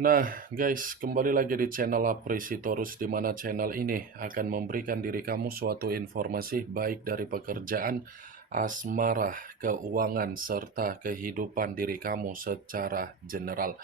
Nah, guys, kembali lagi di channel Apresitorus, di mana channel ini akan memberikan diri kamu suatu informasi baik dari pekerjaan, asmara, keuangan, serta kehidupan diri kamu secara general.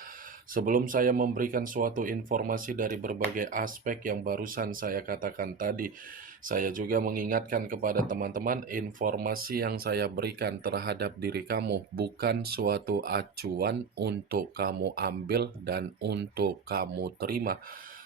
Sebelum saya memberikan suatu informasi dari berbagai aspek yang barusan saya katakan tadi, saya juga mengingatkan kepada teman-teman, informasi yang saya berikan terhadap diri kamu bukan suatu acuan untuk kamu ambil dan untuk kamu terima.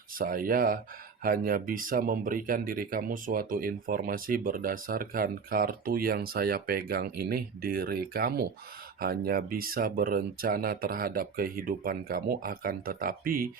Saya hanya bisa memberikan diri kamu suatu informasi berdasarkan kartu yang saya pegang ini. Diri kamu hanya bisa berencana terhadap kehidupan kamu, akan tetapi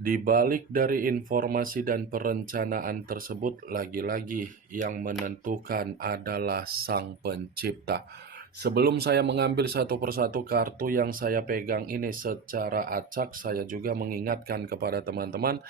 di balik dari informasi dan perencanaan tersebut, lagi-lagi yang menentukan adalah Sang Pencipta. Sebelum saya mengambil satu persatu kartu yang saya pegang ini secara acak, saya juga mengingatkan kepada teman-teman,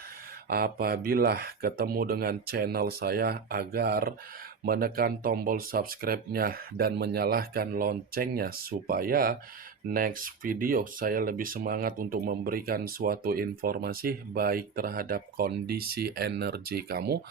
apabila ketemu dengan channel saya, agar menekan tombol subscribe-nya dan menyalakan loncengnya, supaya next video saya lebih semangat untuk memberikan suatu informasi baik terhadap kondisi energi kamu,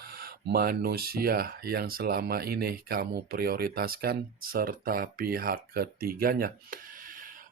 manusia yang selama ini kamu prioritaskan, serta pihak ketiganya.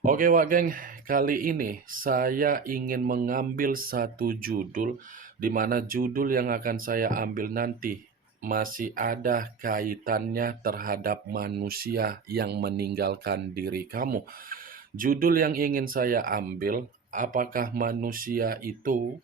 Oke Wak Geng, kali ini saya ingin mengambil satu judul, di mana judul yang akan saya ambil nanti masih ada kaitannya terhadap manusia yang meninggalkan diri kamu. Judul yang ingin saya ambil, apakah manusia itu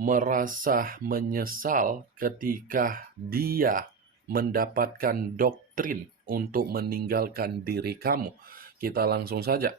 merasa menyesal ketika dia mendapatkan doktrin untuk meninggalkan diri kamu? Kita langsung saja.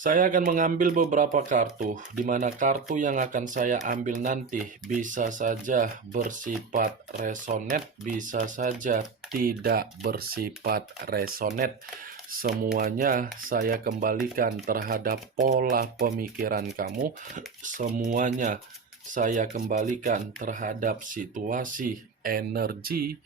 Saya akan mengambil beberapa kartu, di mana kartu yang akan saya ambil nanti bisa saja bersifat resonet, bisa saja tidak bersifat resonet. Semuanya saya kembalikan terhadap pola pemikiran kamu, semuanya saya kembalikan terhadap situasi energi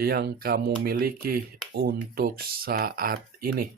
yang kamu miliki untuk saat ini.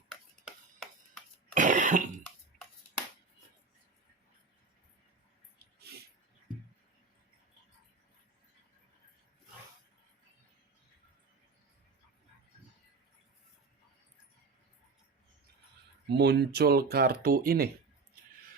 Muncul kartu ini.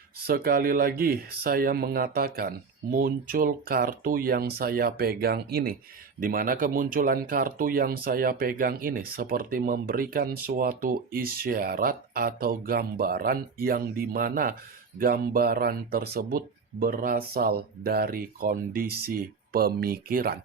Sekali lagi saya mengatakan, muncul kartu yang saya pegang ini, di mana kemunculan kartu yang saya pegang ini seperti memberikan suatu isyarat atau gambaran, yang dimana gambaran tersebut berasal dari kondisi pemikiran.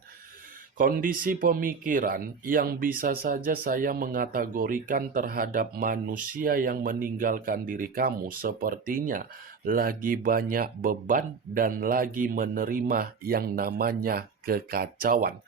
Kondisi pemikiran yang bisa saja saya mengategorikan terhadap manusia yang meninggalkan diri kamu, sepertinya lagi banyak beban dan lagi menerima yang namanya kekacauan.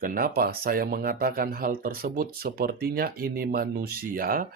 Kenapa saya mengatakan hal tersebut? Sepertinya ini manusia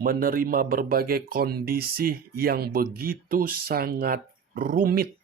menerima berbagai kondisi yang begitu sangat rumit.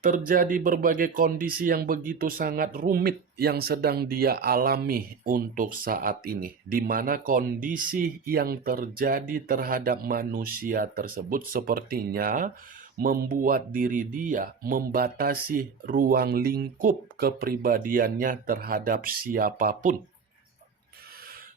Terjadi berbagai kondisi yang begitu sangat rumit yang sedang dia alami untuk saat ini, di mana kondisi yang terjadi terhadap manusia tersebut sepertinya membuat diri dia membatasi ruang lingkup kepribadiannya terhadap siapapun.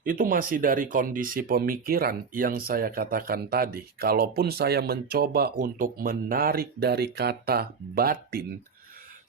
Itu masih dari kondisi pemikiran yang saya katakan tadi. Kalaupun saya mencoba untuk menarik dari kata batin,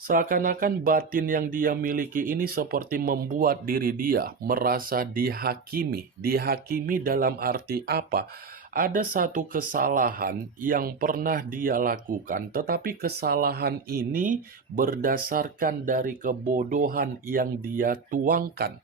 seakan-akan batin yang dia miliki ini seperti membuat diri dia merasa dihakimi. Dihakimi dalam arti apa? Ada satu kesalahan yang pernah dia lakukan, tetapi kesalahan ini berdasarkan dari kebodohan yang dia tuangkan.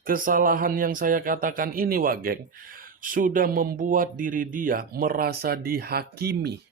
Kesalahan yang saya katakan ini, Wageng, sudah membuat diri dia merasa dihakimi.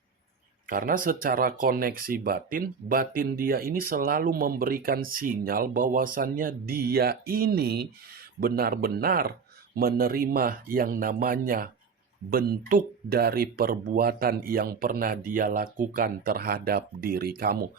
Karena secara koneksi batin, batin dia ini selalu memberikan sinyal bahwasannya dia ini benar-benar menerima yang namanya bentuk dari perbuatan yang pernah dia lakukan terhadap diri kamu.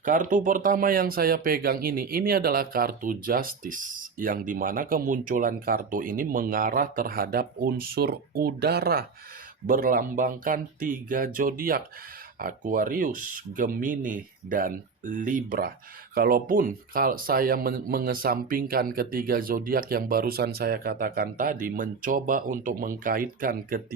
Kartu pertama yang saya pegang ini adalah kartu Justice, yang dimana kemunculan kartu ini mengarah terhadap unsur udara, berlambangkan 3 zodiak, Aquarius, Gemini, dan Libra. Kalaupun saya mengesampingkan ketiga zodiak yang barusan saya katakan tadi, mencoba untuk mengkaitkan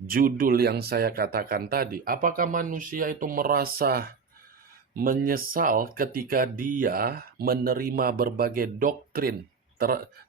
judul yang saya katakan tadi, apakah manusia itu merasa menyesal ketika dia menerima berbagai doktrin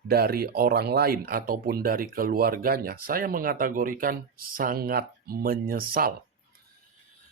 dari orang lain ataupun dari keluarganya? Saya mengategorikan sangat menyesal.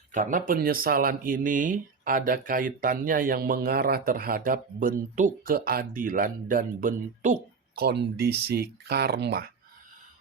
Karena penyesalan ini ada kaitannya yang mengarah terhadap bentuk keadilan dan bentuk kondisi karma.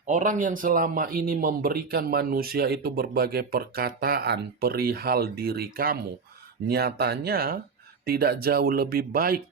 Orang yang selama ini memberikan manusia itu berbagai perkataan perihal diri kamu, nyatanya tidak jauh lebih baik.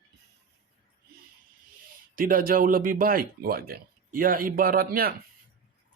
Tidak jauh lebih baik, wajah. Ya ibaratnya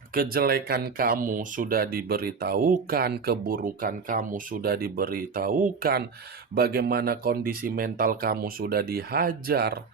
kejelekan kamu sudah diberitahukan, keburukan kamu sudah diberitahukan, bagaimana kondisi mental kamu sudah dihajar.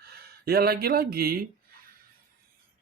Ya lagi-lagi,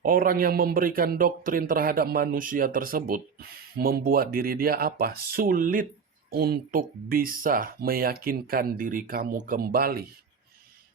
orang yang memberikan doktrin terhadap manusia tersebut membuat diri dia apa? Sulit untuk bisa meyakinkan diri kamu kembali.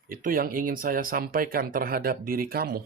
Itu yang ingin saya sampaikan terhadap diri kamu.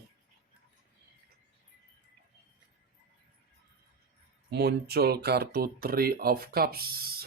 Muncul kartu Three of Cups.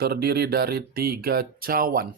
Terdiri dari 3 cawan.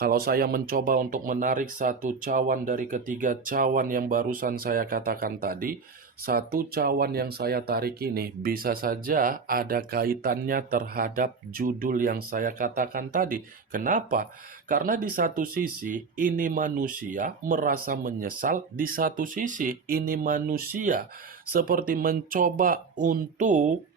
Kalau saya mencoba untuk menarik satu cawan dari ketiga cawan yang barusan saya katakan tadi, satu cawan yang saya tarik ini bisa saja ada kaitannya terhadap judul yang saya katakan tadi. Kenapa? Karena di satu sisi ini manusia merasa menyesal, di satu sisi ini manusia seperti mencoba untuk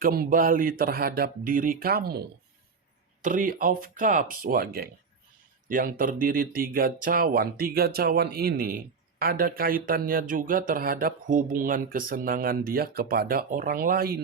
kembali terhadap diri kamu. Three of Cups, wah geng, yang terdiri 3 cawan. 3 cawan ini ada kaitannya juga terhadap hubungan kesenangan dia kepada orang lain.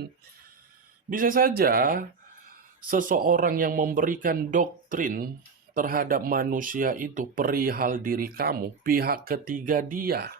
Bisa saja seseorang yang memberikan doktrin terhadap manusia itu perihal diri kamu, pihak ketiga dia.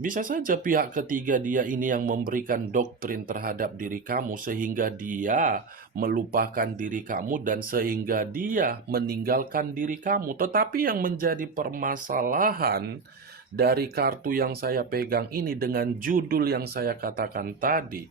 Bisa saja pihak ketiga dia ini yang memberikan doktrin terhadap diri kamu sehingga dia melupakan diri kamu dan sehingga dia meninggalkan diri kamu. Tetapi yang menjadi permasalahan dari kartu yang saya pegang ini dengan judul yang saya katakan tadi,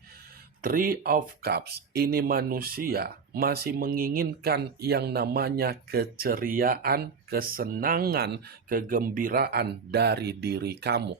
Three of Cups, ini manusia masih menginginkan yang namanya keceriaan, kesenangan, kegembiraan dari diri kamu.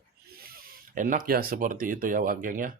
Enak ya seperti itu ya Wageng ya.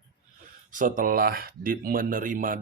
Setelah menerima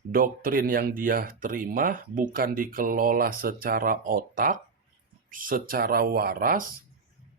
doktrin yang dia terima bukan dikelola secara otak, secara waras,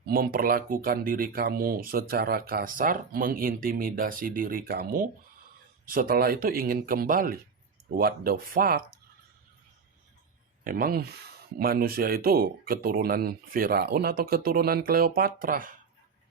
memperlakukan diri kamu secara kasar, mengintimidasi diri kamu. Setelah itu ingin kembali. What the fuck? Emang manusia itu keturunan Firaun atau keturunan Cleopatra?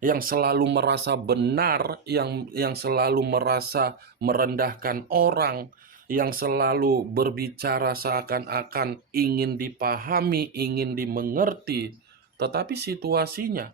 Yang selalu merasa benar, yang selalu merasa merendahkan orang, yang selalu berbicara seakan-akan ingin dipahami, ingin dimengerti, tetapi situasinya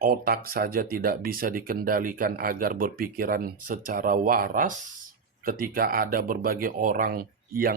otak saja tidak bisa dikendalikan agar berpikiran secara waras ketika ada berbagai orang yang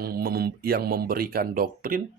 memberikan doktrin,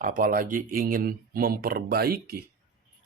apalagi ingin memperbaiki.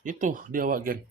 Itu dia Wak,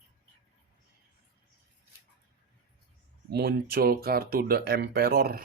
muncul kartu The Emperor.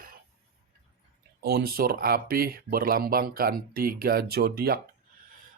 Unsur api berlambangkan 3 zodiak,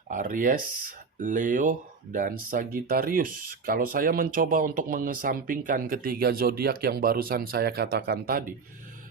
Aries, Leo, dan Sagittarius. Kalau saya mencoba untuk mengesampingkan ketiga zodiak yang barusan saya katakan tadi,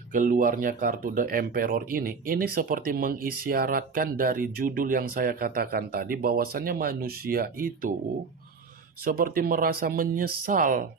keluarnya kartu The Emperor ini seperti mengisyaratkan dari judul yang saya katakan tadi bahwasannya manusia itu seperti merasa menyesal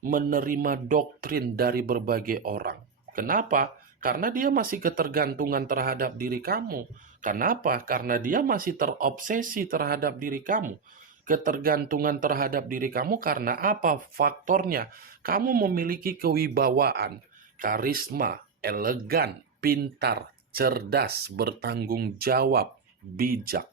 menerima doktrin dari berbagai orang. Kenapa? Karena dia masih ketergantungan terhadap diri kamu. Kenapa? Karena dia masih terobsesi terhadap diri kamu. Ketergantungan terhadap diri kamu karena apa faktornya? Kamu memiliki kewibawaan, karisma, elegan, pintar, cerdas, bertanggung jawab, bijak.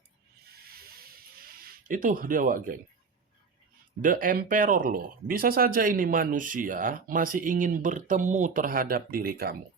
Itu dia, Wak geng. The Emperor loh. Bisa saja ini manusia masih ingin bertemu terhadap diri kamu.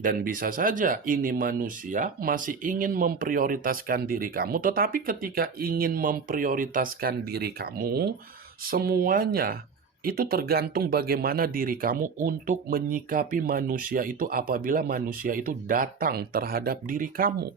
Dan bisa saja ini manusia masih ingin memprioritaskan diri kamu, tetapi ketika ingin memprioritaskan diri kamu, semuanya itu tergantung bagaimana diri kamu untuk menyikapi manusia itu apabila manusia itu datang terhadap diri kamu.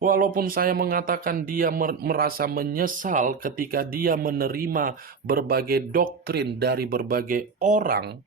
Walaupun saya mengatakan dia merasa menyesal ketika dia menerima berbagai doktrin dari berbagai orang,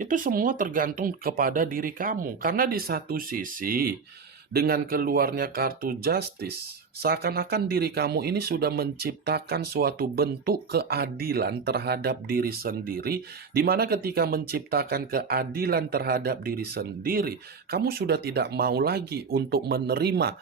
itu semua tergantung kepada diri kamu. Karena di satu sisi, dengan keluarnya kartu justice, seakan-akan diri kamu ini sudah menciptakan suatu bentuk keadilan terhadap diri sendiri, di mana ketika menciptakan keadilan terhadap diri sendiri, kamu sudah tidak mau lagi untuk menerima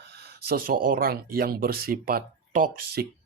seseorang yang bersifat toksik,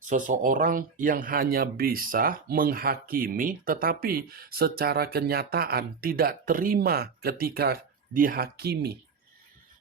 seseorang yang hanya bisa menghakimi tetapi secara kenyataan tidak terima ketika dihakimi.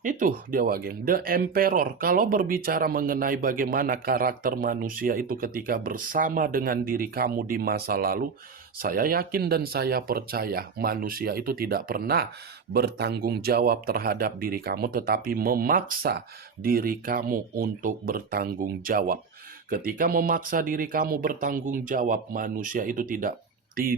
Itu dia, Wageng. The Emperor, kalau berbicara mengenai bagaimana karakter manusia itu ketika bersama dengan diri kamu di masa lalu, saya yakin dan saya percaya manusia itu tidak pernah bertanggung jawab terhadap diri kamu, tetapi memaksa diri kamu untuk bertanggung jawab. Ketika memaksa diri kamu bertanggung jawab, manusia itu tidak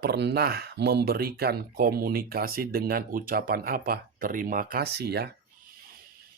pernah memberikan komunikasi dengan ucapan apa? Terima kasih ya.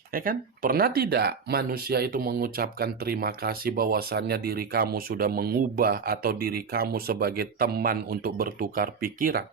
Ya kan? Pernah tidak manusia itu mengucapkan terima kasih bahwasannya diri kamu sudah mengubah atau diri kamu sebagai teman untuk bertukar pikiran?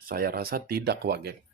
Saya rasa tidak, Wageng.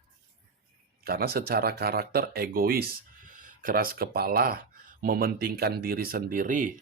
Karena secara karakter egois, keras kepala, mementingkan diri sendiri,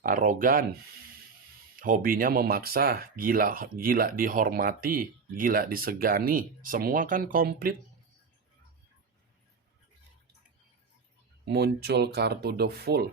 arogan, hobinya memaksa, gila dihormati, gila disegani, semua kan komplit. Muncul kartu The Fool.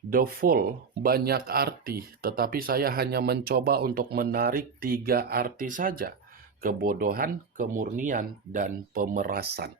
The Fool banyak arti, tetapi saya hanya mencoba untuk menarik 3 arti saja. Kebodohan, kemurnian, dan pemerasan.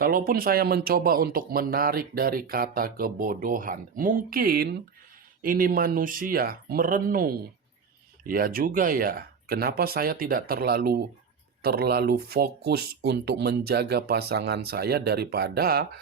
Kalaupun saya mencoba untuk menarik dari kata kebodohan, mungkin ini manusia merenung. Ya juga ya, kenapa saya tidak terlalu fokus untuk menjaga pasangan saya daripada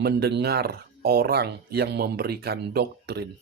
mendengar orang yang memberikan doktrin.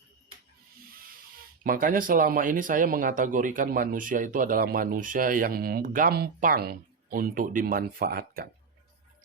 Makanya selama ini saya mengategorikan manusia itu adalah manusia yang gampang untuk dimanfaatkan.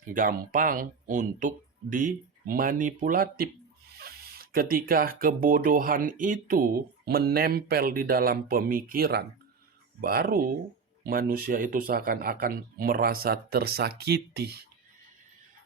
Gampang untuk dimanipulatif. Ketika kebodohan itu menempel di dalam pemikiran, baru manusia itu seakan-akan merasa tersakiti.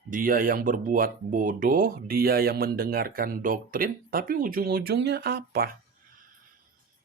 Dia yang berbuat bodoh, dia yang mendengarkan doktrin, tapi ujung-ujungnya apa?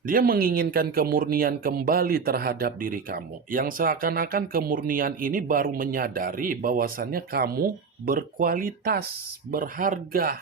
Dia menginginkan kemurnian kembali terhadap diri kamu. Yang seakan-akan kemurnian ini baru menyadari bahwasannya kamu berkualitas, berharga.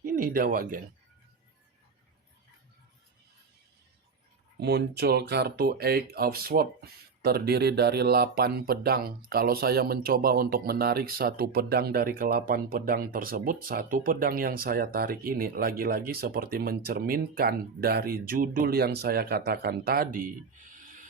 Ini dia, Wageng. Muncul kartu Eight of Swords, terdiri dari 8 pedang. Kalau saya mencoba untuk menarik satu pedang dari ke-8 pedang tersebut, satu pedang yang saya tarik ini lagi-lagi seperti mencerminkan dari judul yang saya katakan tadi.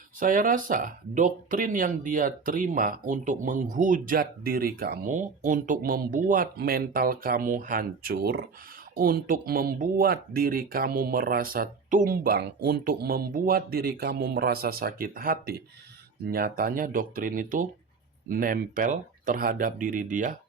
Saya rasa doktrin yang dia terima untuk menghujat diri kamu, untuk membuat mental kamu hancur, untuk membuat diri kamu merasa tumbang, untuk membuat diri kamu merasa sakit hati. Nyatanya doktrin itu nempel terhadap diri dia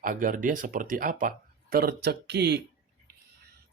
agar dia seperti apa? Tercekik,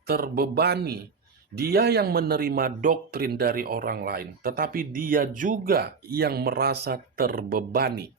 terbebani. Dia yang menerima doktrin dari orang lain, tetapi dia juga yang merasa terbebani.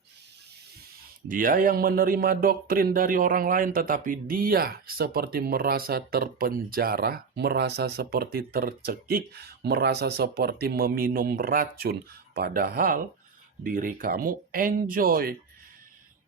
Dia yang menerima doktrin dari orang lain, tetapi dia seperti merasa terpenjara, merasa seperti tercekik, merasa seperti meminum racun. Padahal diri kamu enjoy.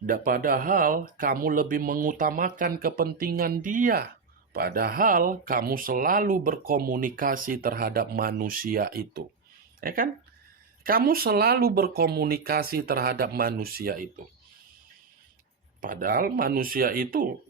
Padahal kamu lebih mengutamakan kepentingan dia. Padahal kamu selalu berkomunikasi terhadap manusia itu. Ya kan? Kamu selalu berkomunikasi terhadap manusia itu. Padahal manusia itu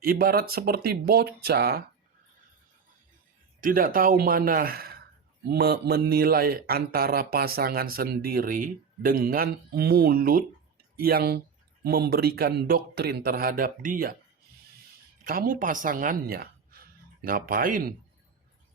ibarat seperti bocah, tidak tahu mana menilai antara pasangan sendiri dengan mulut yang memberikan doktrin terhadap dia. Kamu pasangannya, ngapain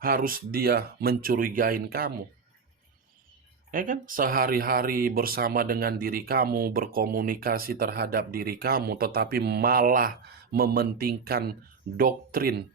harus dia mencurigain kamu? Ya kan? Sehari-hari bersama dengan diri kamu, berkomunikasi terhadap diri kamu, tetapi malah mementingkan doktrin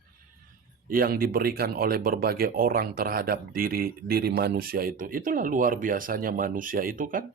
yang diberikan oleh berbagai orang terhadap diri manusia itu. Itulah luar biasanya manusia itu kan.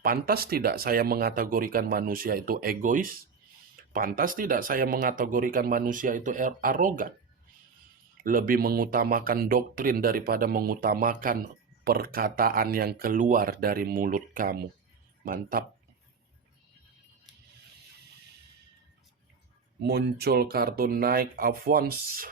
Pantas tidak saya mengategorikan manusia itu egois? Pantas tidak saya mengategorikan manusia itu arogan? Lebih mengutamakan doktrin daripada mengutamakan perkataan yang keluar dari mulut kamu. Mantap. Muncul kartu Knight of Wands,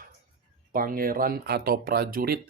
pangeran atau prajurit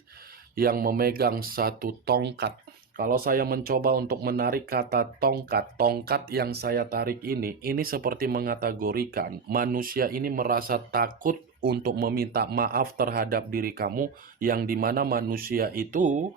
yang memegang satu tongkat. Kalau saya mencoba untuk menarik kata tongkat yang saya tarik ini seperti mengategorikan manusia ini merasa takut untuk meminta maaf terhadap diri kamu, yang dimana manusia itu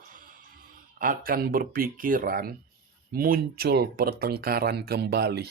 akan berpikiran muncul pertengkaran kembali.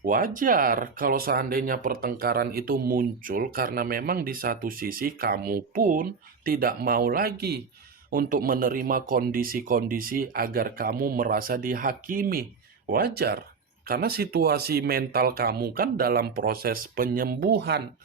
Wajar kalau seandainya pertengkaran itu muncul karena memang di satu sisi kamu pun tidak mau lagi untuk menerima kondisi-kondisi agar kamu merasa dihakimi. Wajar, karena situasi mental kamu kan dalam proses penyembuhan.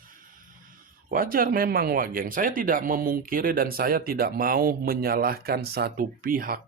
Wajar memang, Wageng. Saya tidak memungkiri dan saya tidak mau menyalahkan satu pihak.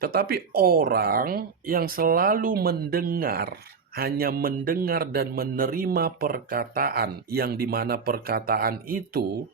Tetapi orang yang selalu mendengar, hanya mendengar dan menerima perkataan, yang dimana perkataan itu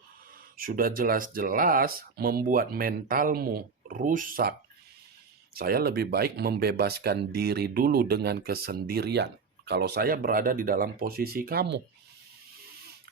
sudah jelas-jelas membuat mentalmu rusak. Saya lebih baik membebaskan diri dulu dengan kesendirian. Kalau saya berada di dalam posisi kamu.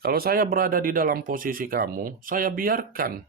Kalau saya berada di dalam posisi kamu, saya biarkan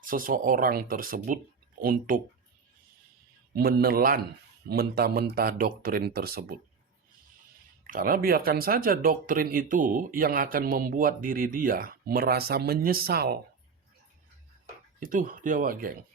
seseorang tersebut untuk menelan mentah-mentah doktrin tersebut. Karena biarkan saja doktrin itu yang akan membuat diri dia merasa menyesal. Itu dia, Wageng.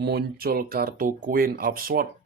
Muncul kartu Queen of Swords,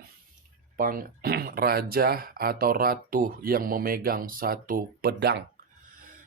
raja atau ratu yang memegang satu pedang.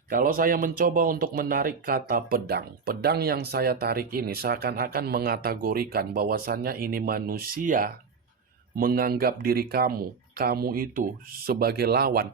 Kalau saya mencoba untuk menarik kata pedang yang saya tarik ini seakan-akan mengategorikan bahwasannya ini manusia menganggap diri kamu itu sebagai lawan.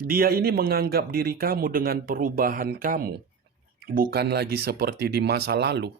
Dia ini menganggap diri kamu dengan perubahan kamu bukan lagi seperti di masa lalu,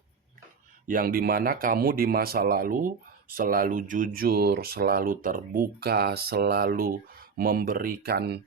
yang dimana kamu di masa lalu selalu jujur, selalu terbuka, selalu memberikan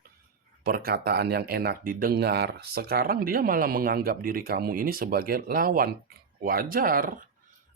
perkataan yang enak didengar. Sekarang dia malah menganggap diri kamu ini sebagai lawan. Wajar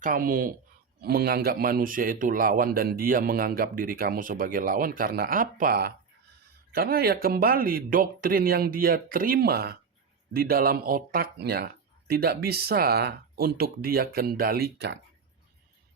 kamu menganggap manusia itu lawan dan dia menganggap diri kamu sebagai lawan. Karena apa? Karena ya kembali doktrin yang dia terima di dalam otaknya tidak bisa untuk dia kendalikan.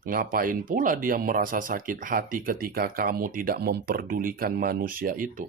Ngapain pula dia merasa sakit hati ketika kamu tidak memperdulikan manusia itu?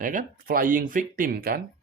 Ya kan? Flying victim kan?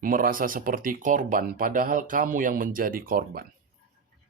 Merasa seperti korban padahal kamu yang menjadi korban.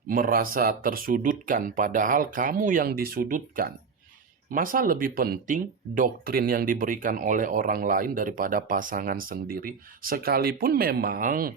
Merasa tersudutkan padahal kamu yang disudutkan. Masa lebih penting doktrin yang diberikan oleh orang lain daripada pasangan sendiri? Sekalipun memang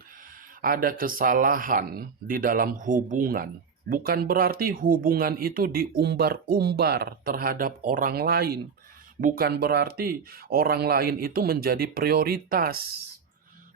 ada kesalahan di dalam hubungan, bukan berarti hubungan itu diumbar-umbar terhadap orang lain. Bukan berarti orang lain itu menjadi prioritas.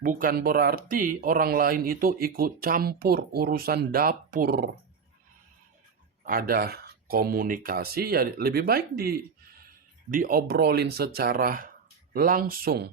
Bukan berarti orang lain itu ikut campur urusan dapur. Ada komunikasi, ya lebih baik diobrolin secara langsung.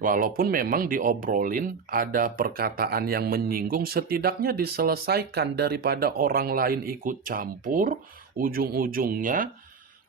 Walaupun memang diobrolin ada perkataan yang menyinggung, setidaknya diselesaikan daripada orang lain ikut campur, ujung-ujungnya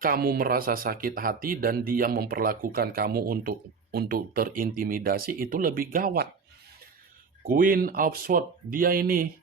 kamu merasa sakit hati dan dia memperlakukan kamu untuk terintimidasi. Itu lebih gawat. Queen of Swords, dia ini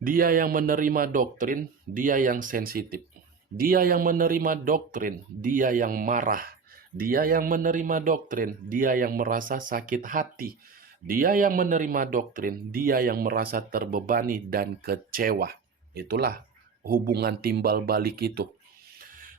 Dia yang menerima doktrin, dia yang sensitif. Dia yang menerima doktrin, dia yang marah. Dia yang menerima doktrin, dia yang merasa sakit hati. Dia yang menerima doktrin, dia yang merasa terbebani dan kecewa. Itulah hubungan timbal balik itu.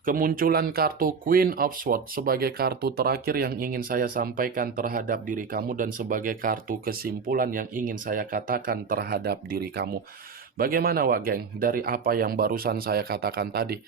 Kemunculan kartu Queen of Swords sebagai kartu terakhir yang ingin saya sampaikan terhadap diri kamu dan sebagai kartu kesimpulan yang ingin saya katakan terhadap diri kamu. Bagaimana Wak Geng dari apa yang barusan saya katakan tadi?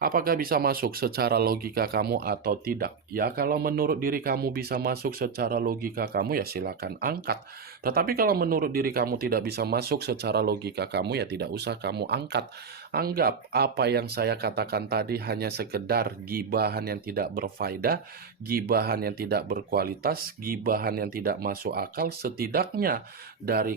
Apakah bisa masuk secara logika kamu atau tidak? Ya kalau menurut diri kamu bisa masuk secara logika kamu ya silakan angkat. Tetapi kalau menurut diri kamu tidak bisa masuk secara logika kamu ya tidak usah kamu angkat. Anggap apa yang saya katakan tadi hanya sekedar gibahan yang tidak berfaedah, gibahan yang tidak berkualitas, gibahan yang tidak masuk akal. Setidaknya dari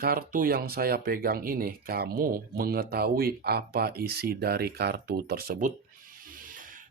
kartu yang saya pegang ini, kamu mengetahui apa isi dari kartu tersebut.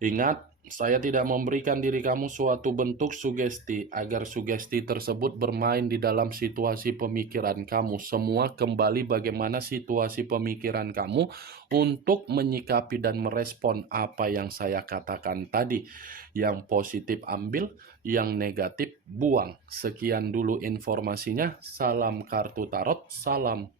Ingat, saya tidak memberikan diri kamu suatu bentuk sugesti agar sugesti tersebut bermain di dalam situasi pemikiran kamu. Semua kembali bagaimana situasi pemikiran kamu untuk menyikapi dan merespon apa yang saya katakan tadi. Yang positif ambil, yang negatif buang. Sekian dulu informasinya. Salam kartu tarot, salam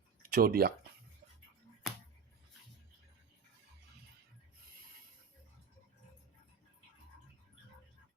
zodiak.